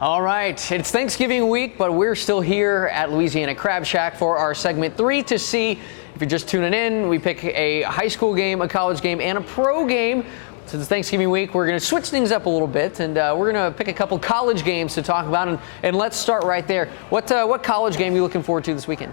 All right, it's Thanksgiving week, but we're still here at Louisiana Crab Shack for our segment 3 to see. If you're just tuning in, we pick a high school game, a college game, and a pro game. Since it's Thanksgiving week, we're going to switch things up a little bit, and we're going to pick a couple college games to talk about. And let's start right there. What college game are you looking forward to this weekend?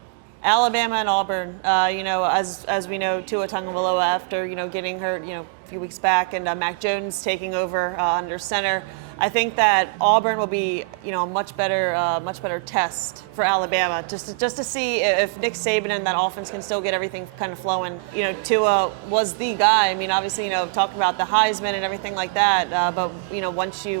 Alabama and Auburn. As we know, Tua Tagovailoa, after getting hurt, a few weeks back, and Mac Jones taking over under center. I think that Auburn will be, a much better test for Alabama, just to see if Nick Saban and that offense can still get everything kind of flowing. Tua was the guy. I mean, obviously, talking about the Heisman and everything like that. But once you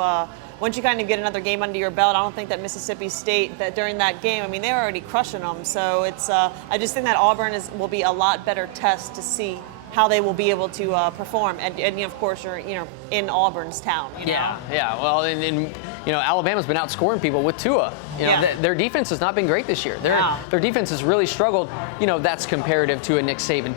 kind of get another game under your belt, I don't think that Mississippi State, that during that game, I mean, they were already crushing them. So it's, I just think that Auburn will be a lot better test to see how they will be able to perform, and of course you're in Auburn's town. Yeah. Well, and Alabama's been outscoring people with Tua. Their defense has not been great this year. Their defense has really struggled. That's comparative to a Nick Saban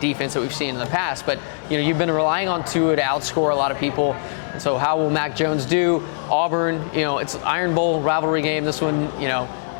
defense that we've seen in the past. But you've been relying on Tua to outscore a lot of people. And so how will Mac Jones do? Auburn, it's Iron Bowl rivalry game. This one,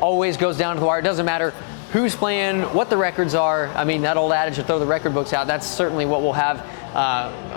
always goes down to the wire. It doesn't matter who's playing, what the records are. I mean, that old adage to throw the record books out, that's certainly what we'll have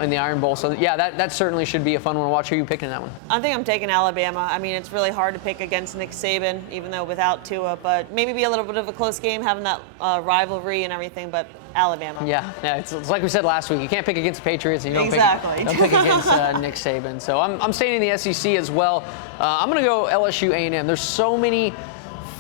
in the Iron Bowl. So, yeah, that certainly should be a fun one to watch. Who are you picking in that one? I think I'm taking Alabama. I mean, it's really hard to pick against Nick Saban, even though without Tua, but maybe be a little bit of a close game, having that rivalry and everything, but Alabama. Yeah, it's like we said last week. You can't pick against the Patriots, and you don't exactly. pick against Nick Saban. So I'm staying in the SEC as well. I'm going to go LSU A&M. There's so many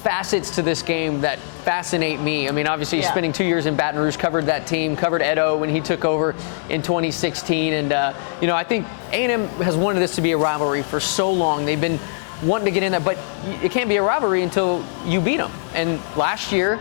facets to this game that fascinate me. I mean, obviously, spending 2 years in Baton Rouge, covered that team, covered Edo when he took over in 2016. And, I think A&M has wanted this to be a rivalry for so long. They've been wanting to get in there, but it can't be a rivalry until you beat them. And last year,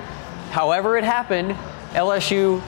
however it happened, LSU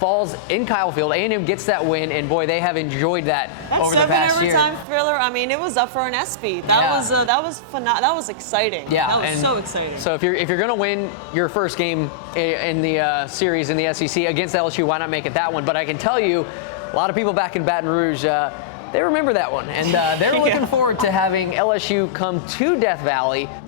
falls in Kyle Field. A&M gets that win, and boy, they have enjoyed that over the past year. That 7 overtime thriller. I mean, it was up for an ESPY. That was exciting. Yeah, that was so exciting. So if you're going to win your first game in the series in the SEC against LSU, why not make it that one? But I can tell you, a lot of people back in Baton Rouge, they remember that one, and they're looking forward to having LSU come to Death Valley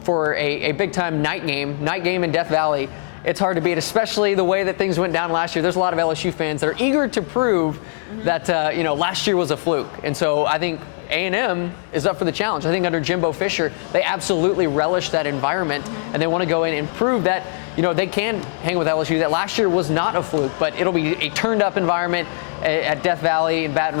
for a big-time night game in Death Valley. It's hard to beat, especially the way that things went down last year. There's a lot of LSU fans that are eager to prove that last year was a fluke. And so I think A&M is up for the challenge. I think under Jimbo Fisher, they absolutely relish that environment, and they want to go in and prove that they can hang with LSU. That last year was not a fluke, but it'll be a turned-up environment at Death Valley in Baton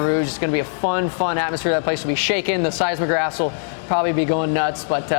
Rouge. It's going to be a fun atmosphere. That place will be shaking. The seismographs will probably be going nuts, but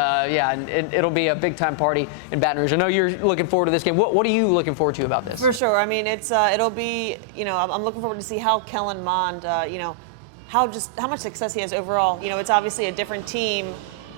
it'll be a big-time party in Baton Rouge. I know you're looking forward to this game. What are you looking forward to about this? For sure. I mean, it'll be, I'm looking forward to see how Kellen Mond, how much success he has overall. It's obviously a different team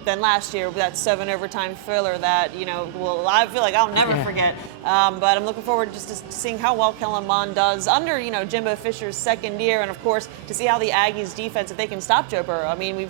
than last year with that 7 overtime thriller that, I feel like I'll never forget. But I'm looking forward just to seeing how well Kellen Mond does under, Jimbo Fisher's second year, and of course to see how the Aggies defense, if they can stop Joe Burrow. I mean,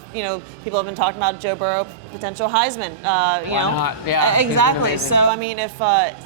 people have been talking about Joe Burrow potential Heisman. Why not? Yeah, exactly. So I mean, if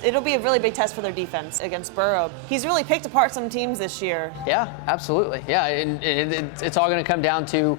it'll be a really big test for their defense against Burrow. He's really picked apart some teams this year. Yeah, absolutely. Yeah, and it's all going to come down to,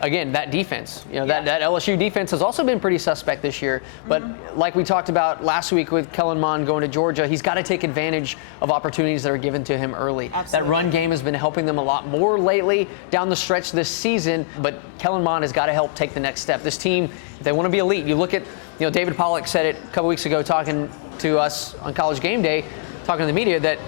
again, that defense. That LSU defense has also been pretty suspect this year. But like we talked about last week with Kellen Mond going to Georgia, he's got to take advantage of opportunities that are given to him early. Absolutely. That run game has been helping them a lot more lately down the stretch this season. But Kellen Mond has got to help take the next step. This team, if they want to be elite, you look at, David Pollack said it a couple weeks ago talking to us on College Game Day, talking to the media, that,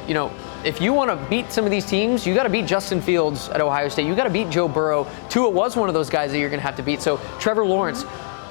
if you want to beat some of these teams, you got to beat Justin Fields at Ohio State. You got to beat Joe Burrow. Tua was one of those guys that you're going to have to beat. So Trevor Lawrence,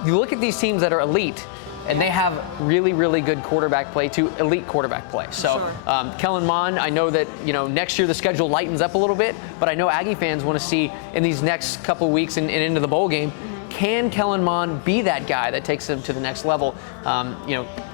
you look at these teams that are elite, and they have really, really good quarterback play to elite quarterback play. So Kellen Mond, I know that next year the schedule lightens up a little bit, but I know Aggie fans want to see in these next couple of weeks and into the bowl game, can Kellen Mond be that guy that takes them to the next level?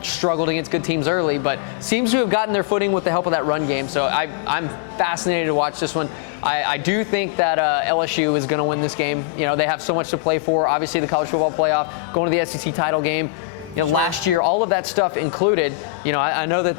Struggled against good teams early, but seems to have gotten their footing with the help of that run game. So I'm fascinated to watch this one. I do think that LSU is going to win this game. They have so much to play for. Obviously, the college football playoff, going to the SEC title game. Last year, all of that stuff included. I know that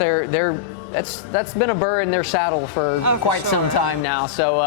that's been a burr in their saddle for quite some time now. So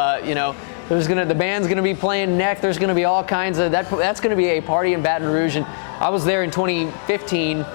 The band's gonna be playing neck. There's gonna be all kinds of that. That's gonna be a party in Baton Rouge. And I was there in 2015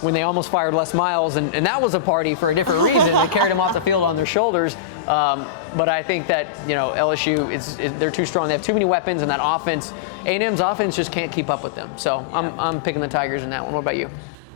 when they almost fired Les Miles, and that was a party for a different reason. They carried him off the field on their shoulders. But I think that LSU they're too strong. They have too many weapons, and that offense, A&M's offense just can't keep up with them. So I'm picking the Tigers in that one. What about you?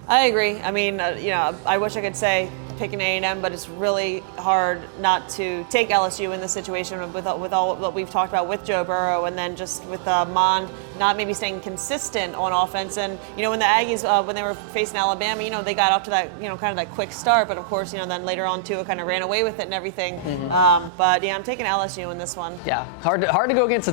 I agree. I mean, I wish I could say picking A&M, but it's really hard not to take LSU in this situation with all what we've talked about with Joe Burrow, and then just with Mond not maybe staying consistent on offense. And when the Aggies when they were facing Alabama, they got off to that kind of that quick start, but of course then later on Tua kind of ran away with it and everything. But yeah, I'm taking LSU in this one. Yeah, hard to go against the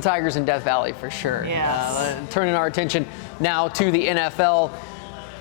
Tigers in Death Valley for sure. Yes. Turning our attention now to the NFL.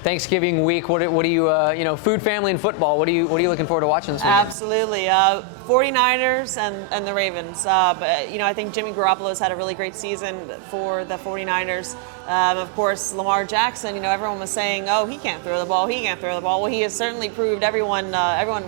Thanksgiving week, what do you, food, family, and football, what are you looking forward to watching this weekend? Absolutely. 49ers and the Ravens. But I think Jimmy Garoppolo's had a really great season for the 49ers. Of course, Lamar Jackson, everyone was saying, oh, he can't throw the ball. Well, he has certainly proved everyone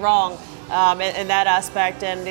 wrong in that aspect. And,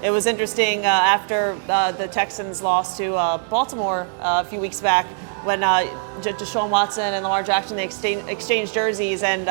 it was interesting after the Texans lost to Baltimore a few weeks back, when Deshaun Watson and Lamar Jackson, they exchanged jerseys, and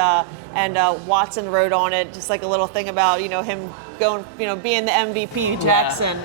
Watson wrote on it just like a little thing about him going being the MVP Jackson.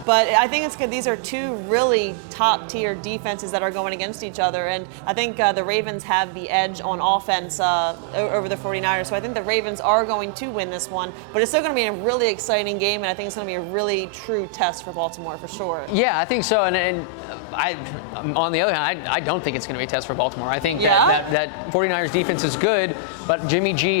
But I think it's good. These are two really top tier defenses that are going against each other, and I think the Ravens have the edge on offense over the 49ers. So I think the Ravens are going to win this one, but it's still going to be a really exciting game, and I think it's going to be a really true test for Baltimore for sure. Yeah, I think so, and I, on the other hand, I don't think it's going to be a test for Baltimore. I think that 49ers defense is good, but Jimmy G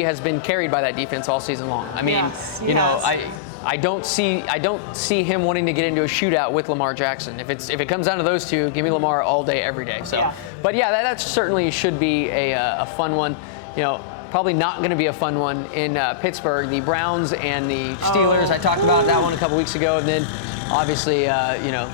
has been carried by that defense all season long. I mean, I don't see him wanting to get into a shootout with Lamar Jackson. If it comes down to those two, give me Lamar all day, every day. So, but yeah, that certainly should be a fun one. Probably not going to be a fun one in Pittsburgh. The Browns and the Steelers. I talked about that one a couple weeks ago, and then obviously,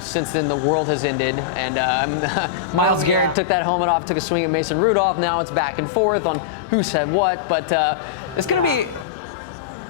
since then the world has ended, and Myles Garrett took that helmet off, took a swing at Mason Rudolph. Now it's back and forth on who said what, but it's going to be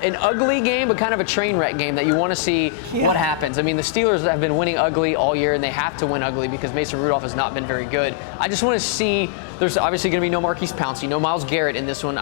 an ugly game, but kind of a train wreck game that you want to see what happens. I mean, the Steelers have been winning ugly all year, and they have to win ugly because Mason Rudolph has not been very good. I just want to see. There's obviously going to be no Marquise Pouncey, no Myles Garrett in this one.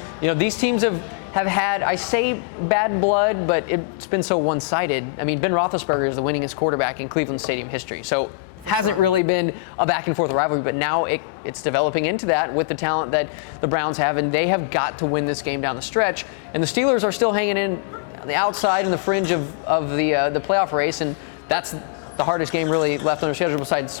These teams have had, I say, bad blood, but it's been so one-sided. I mean, Ben Roethlisberger is the winningest quarterback in Cleveland Stadium history, so hasn't really been a back-and-forth rivalry, but now it's developing into that with the talent that the Browns have, and they have got to win this game down the stretch. And the Steelers are still hanging in on the outside in the fringe of the playoff race, and that's the hardest game really left on their schedule besides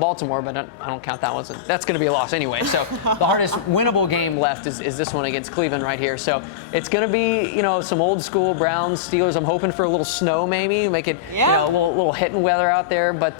Baltimore, but I don't count that one. So that's going to be a loss anyway. So the hardest winnable game left is this one against Cleveland right here. So it's going to be, some old school Browns, Steelers. I'm hoping for a little snow maybe, make it a little hitting weather out there. But,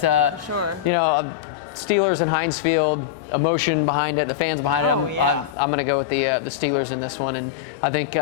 Steelers and Heinz Field, emotion behind it, the fans behind it. I'm going to go with the Steelers in this one. And I think,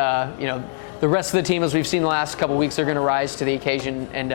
the rest of the team, as we've seen the last couple of weeks, are going to rise to the occasion and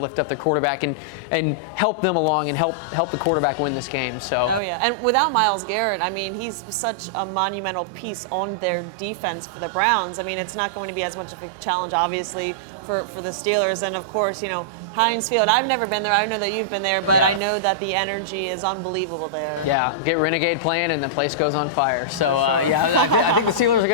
lift up their quarterback and help them along and help the quarterback win this game. So. Oh yeah, and without Myles Garrett, I mean, he's such a monumental piece on their defense for the Browns. I mean, it's not going to be as much of a challenge, obviously, for the Steelers. And of course, Heinz Field. I've never been there. I know that you've been there, but I know that the energy is unbelievable there. Yeah, get Renegade playing and the place goes on fire. So I think the Steelers are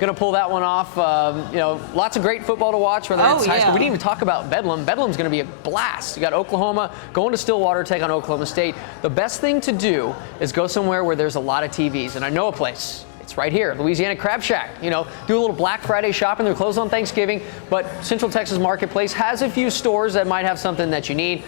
gonna pull that one off. Lots of great football to watch. Whether it's high school, we didn't even talk about Bedlam. Bedlam's gonna be a blast. You got Oklahoma going to Stillwater, take on Oklahoma State. The best thing to do is go somewhere where there's a lot of TVs, and I know a place. It's right here, Louisiana Crab Shack. Do a little Black Friday shopping. They're closed on Thanksgiving, but Central Texas Marketplace has a few stores that might have something that you need.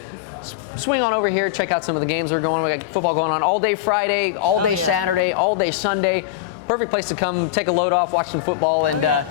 Swing on over here, check out some of the games that are going on. We got football going on all day Friday, all day Saturday, all day Sunday. Perfect place to come, take a load off, watch some football, and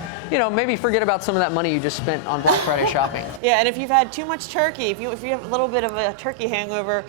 maybe forget about some of that money you just spent on Black Friday shopping. Yeah, and if you've had too much turkey, if you have a little bit of a turkey hangover,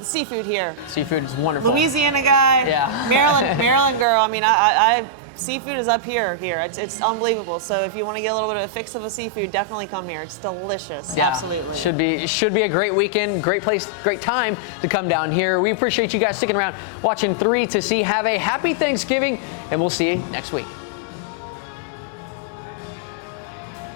seafood here. Seafood is wonderful. Louisiana guy. Yeah. Maryland girl. I mean, I seafood is up here. It's unbelievable. So if you want to get a little bit of a fix of a seafood, definitely come here. It's delicious. Yeah. Absolutely. Should be a great weekend, great place, great time to come down here. We appreciate you guys sticking around, watching 3 to See. Have a happy Thanksgiving, and we'll see you next week.